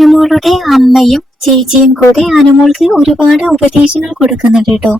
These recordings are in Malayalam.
അനുമോളുടെ അമ്മയും ചേച്ചിയും കൂടെ അനുമോൾക്ക് ഒരുപാട് ഉപദേശങ്ങൾ കൊടുക്കുന്നുണ്ട് കേട്ടോ.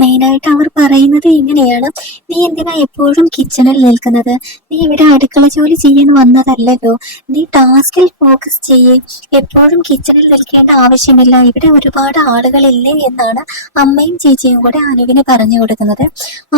മെയിനായിട്ട് അവർ പറയുന്നത് ഇങ്ങനെയാണ്: നീ എന്തിനാ എപ്പോഴും കിച്ചണിൽ നിൽക്കുന്നത്? നീ ഇവിടെ അടുക്കള ജോലി ചെയ്യാൻ വന്നതല്ലല്ലോ. നീ ടാസ്കിൽ ഫോക്കസ് ചെയ്യേ. എപ്പോഴും കിച്ചണിൽ നിൽക്കേണ്ട ആവശ്യമില്ല. ഇവിടെ ഒരുപാട് ആളുകളില്ലേ എന്നാണ് അമ്മയും ചേച്ചിയും കൂടെ അനുവിനെ പറഞ്ഞു കൊടുക്കുന്നത്.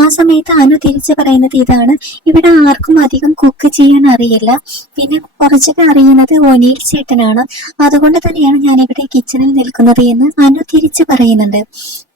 ആ സമയത്ത് അനു തിരിച്ചു പറയുന്നത് ഇതാണ്: ഇവിടെ ആർക്കും അധികം കുക്ക് ചെയ്യാൻ അറിയില്ല. പിന്നെ കുറച്ചൊക്കെ അറിയുന്നത് ഒനീൽ ചേട്ടനാണ്. അതുകൊണ്ട് തന്നെയാണ് ഞാൻ ഇവിടെ കിച്ചണിൽ നിൽക്കുന്നത് എന്ന് അനു തിരിച്ചു പറയുന്നുണ്ട്.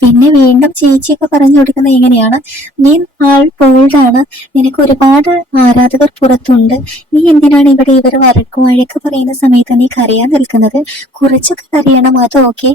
പിന്നെ വീണ്ടും ചേച്ചിയൊക്കെ പറഞ്ഞു കൊടുക്കുന്നത് എങ്ങനെയാണ്: നീ ആൾ ബോൾഡാണ്, നിനക്ക് ഒരുപാട് ആരാധകർ പുറത്തുണ്ട്. നീ എന്തിനാണ് ഇവിടെ ഇവർ വഴക്ക് പറയുന്ന സമയത്ത് നീ കരയാൻ നിൽക്കുന്നത്? കുറച്ചൊക്കെ കരയണം, അതൊക്കെ.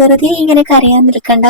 വെറുതെ ഇങ്ങനെ കരയാൻ നിൽക്കണ്ട.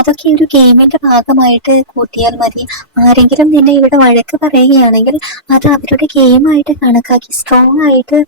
അതൊക്കെ ഒരു ഗെയിമിന്റെ ഭാഗമായിട്ട് കൂട്ടിയാൽ മതി. ആരെങ്കിലും നിന്നെ ഇവിടെ വഴക്ക് പറയുകയാണെങ്കിൽ അത് അവരുടെ ഗെയിമായിട്ട് കണക്കാക്കി സ്ട്രോങ് ആയിട്ട്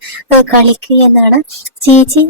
കളിക്കുക എന്നാണ് ചേച്ചി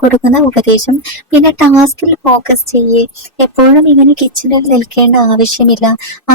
കൊടുക്കുന്ന ഉപദേശം. പിന്നെ ടാസ്കിൽ ഫോക്കസ് ചെയ്യേ. എപ്പോഴും ഇങ്ങനെ കിച്ചണിൽ നിൽക്കേണ്ട ആവശ്യമില്ല.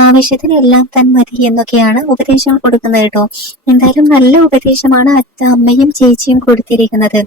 ആവശ്യത്തിന് എല്ലാം താൻ മതി എന്നൊക്കെയാണ് ഉപദേശം കൊടുക്കുന്നത് കേട്ടോ. എന്തായാലും നല്ല ഉപദേശമാണ് അമ്മയും ചേച്ചിയും കൊടുത്തിരിക്കുന്നത്.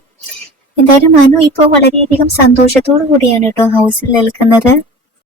എന്തായാലും മനു ഇപ്പോൾ വളരെയധികം സന്തോഷത്തോടു കൂടിയാണ് കേട്ടോ ഹൗസിൽ നിൽക്കുന്നത്.